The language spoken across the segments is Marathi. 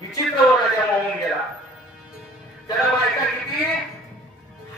विचित्र राजा होऊन गेला. त्याला बायका किती?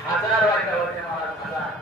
1000 बायका होत्या महाराज.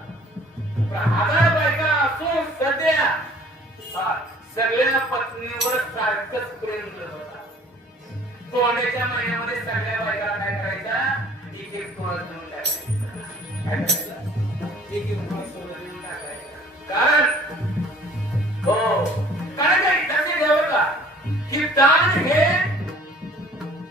1000 बायका असून सध्या सगळ्या पत्नीवर सारखंच प्रेम करत होता. तोंडाच्या महिन्यामध्ये सगळ्या बायका काय करायच्या? एक एक तोळा देऊन टाकायचा. एक एक तोळा देऊन टाकायचा. कारण हो कारण काय त्याचे देव का ही दान हे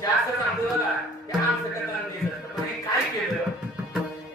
शास्त्र सांगतो बघा. त्या आमचं दान दिलं पण हे काय केलं?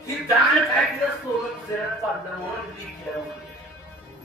ही दान काय केलं? सोनं दुसऱ्याला चाललं म्हणून लिहिलं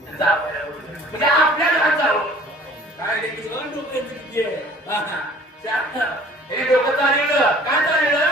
म्हणजे आपल्या घरात जावं. काय हे डोकं चाललं. काय चाललं?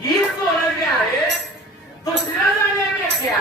ही सोनं जे आहे दुसऱ्या जाण्यापेक्षा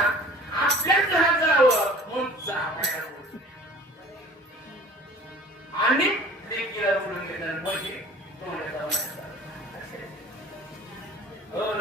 आपल्याच घरात जावं म्हणून जावं आणि लेकीला बोलून घेतात. म्हणजे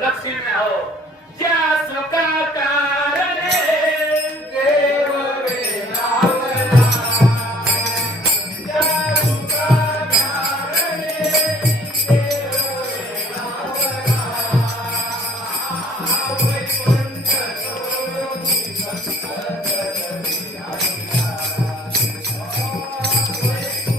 लक्ष्मी हो ज्या सुखा कारणे देव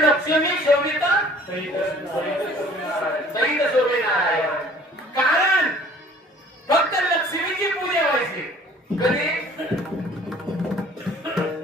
लक्ष्मी शोभिता सहित शोभिनारायण. कारण फक्त लक्ष्मीची पूजा व्हायची. कधी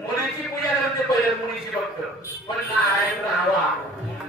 मुलीची पूजा करते पहिले मुलीची फक्त. पण नारायण राहावा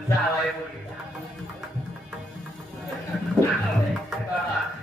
जावाय मुलीचा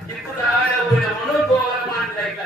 इथं जावायला बोल म्हणून गोवाला मान जायचा.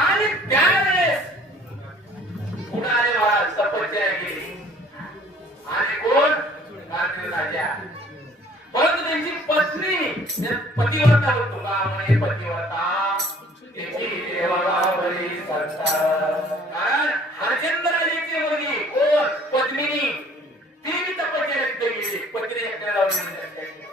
आणि त्यावेळेस पुढारे महाराज तपस्या केली. आणि कोण? कार्तिक राजा. परंतु त्यांची पत्नी पतिव्रता होतो का म्हणे पतिव्रता त्याची देवावरी सत्ता. कारण हरचंद्र राजाची मुलगी कोण? पद्मिनी. ती तपस्या केली. पत्नी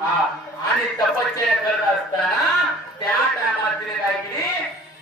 आणि तपस्या करत असताना त्या टायमात तिने काय केली?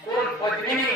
कोण? पद्मिनी.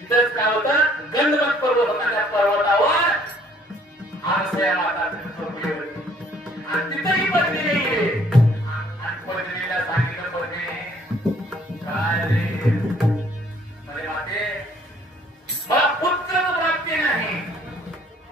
तिथंच काय होतं? गंधर्व पर्वत होता. त्या पर्वतावर आरसया माता झोपली होती. आणि तिथंही पत्नीने गेली. आणि पत्नीला सांगितलं, पत्नी काय रे म्हणे माते मला पुत्र प्राप्ती नाही.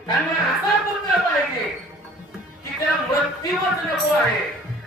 आणि मला असा पुत्र पाहिजे की त्या मृत्यूच नको आहे.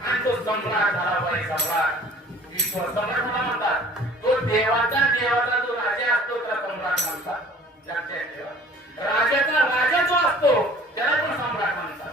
आणि तो सम्राट झाला पाहिजे. सम्राट ईश्वर सम्राट मला म्हणतात. तो देवाचा जो राजा असतो त्याला सम्राट म्हणतात. लक्षात ठेवा. राजाचा राजा जो असतो त्याला पण सम्राट म्हणतात.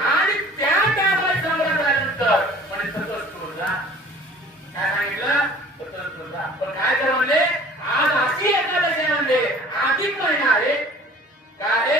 आणि त्या काळात सम्राट झाल्यानंतर म्हणजे तसंच तुळजा काय सांगितलं? तसंच तुळजा. पण काय कर म्हणले? आज अशी एकादशी म्हणजे अधिक महिना आहे. काय?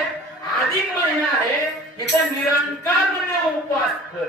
अधिक महिना आहे. तिथं निरंकार म्हणजे उपवास कर.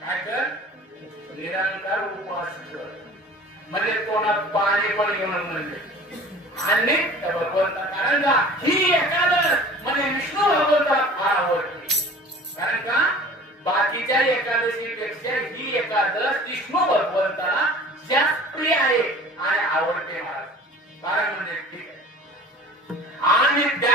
काय कर? निरंकार उपवास कर. म्हणजे तोंडात पाणी पण घेऊन म्हणले. आणि भगवंत कारण ही एकादश म्हणजे विष्णू भगवंत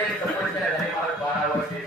राजाने तपस्या झाली मला 12 वर्षे.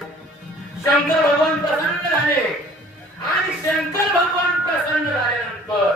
शंकर भगवान प्रसन्न झाले आणि शंकर भगवान प्रसन्न झाल्यानंतर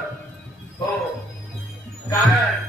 हो कारण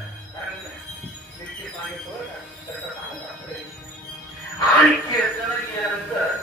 आणि कीर्तन केल्यानंतर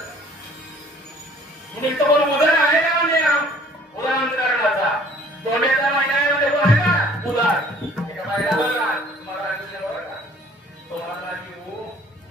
तुम्ही तो उदार आहे का म्हणजे उदाहरणाचा दोन्हीचा महिन्यामध्ये आहे का उदार एका महिन्याला मराठी बघा तुम्हाला देऊ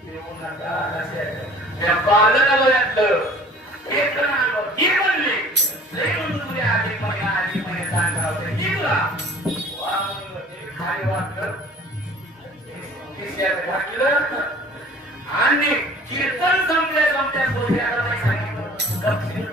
देऊ नका असे त्या बालकाला घातलं एक जण ही म्हणली लई म्हणून तुम्ही आधी महिने सांगा होते की तुला खाली वाटलं खिशात घातलं आणि कीर्तन संपल्या बोलण्याला नाही सांगितलं दक्षिण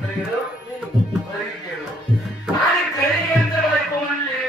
घरी गेलो आणि घरी गेल्यानंतर बायको म्हणले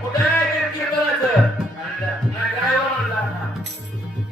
कुठे आहे कीर्तनाचं म्हणलं ड्रायव्हर म्हणला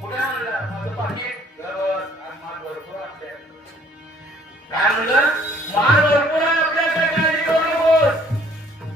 कुठे म्हणला माझं पाकिट माल भरपूर आपल्या काय म्हणलं माल भरपूर आपल्याकडे काळजी करू नकोस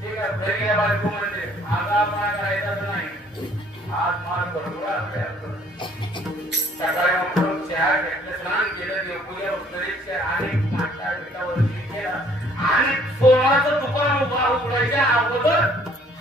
ठीक आहे घरी गेल्या बायको म्हणते आगा माल करायचाच नाही आज माल भरपूर आपल्याकडे सकाळी उठून चहा घेतलं स्नान केलं देवपूजा उत्तरेच्या आणि नाश्ता बिटावरती केला आणि सोळाचं दुकान उघडायच्या अगोदर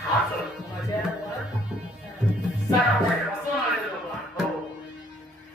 हाच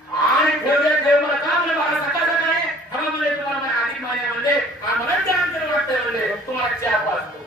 आणि ठेवल्या मला का म्हणजे मला सकाळ सकाळी हवा म्हणजे तुम्हाला आधी महिन्यामध्ये आम्हाला जाणून वाटतं म्हणजे तुम्हाला चहा पाचतो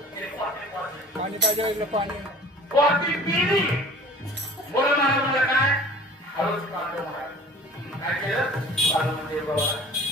पाणी पाहिजे पाणी कॉफी पिली बोला मला काय हळूच पाहतो काय केलं बाबा म्हणजे बाबा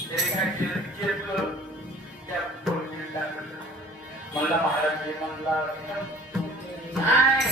त्याने काय केलं घेतलं त्या पोटली टाकलं म्हणला महाराज म्हणला नाही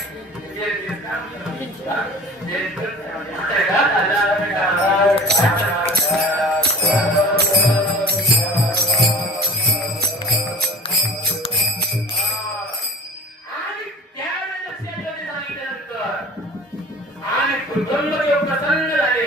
आणि कुटुंबदेव प्रसन्न झाले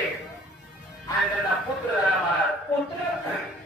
आणि त्यांना पुत्र झाला महाराज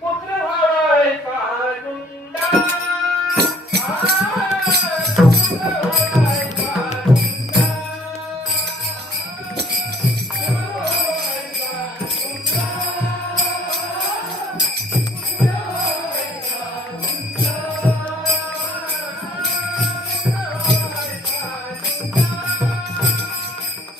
पुत्र व्हायचा गुंडा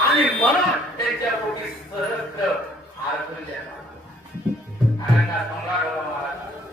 आणि म्हणून त्यांच्या पोटी सहस्त्र आरतून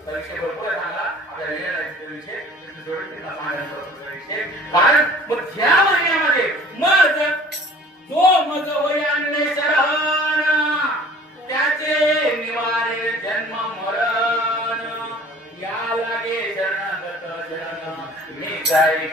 परीक्षे बरोबर सांगा आपल्या विषय कारण मग ह्या महिन्यामध्ये मग जो वयान्ने शरण त्याचे निवारे जन्म मरण या लागे शरणागत शरण मी जाई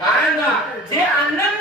कारण जे अन्न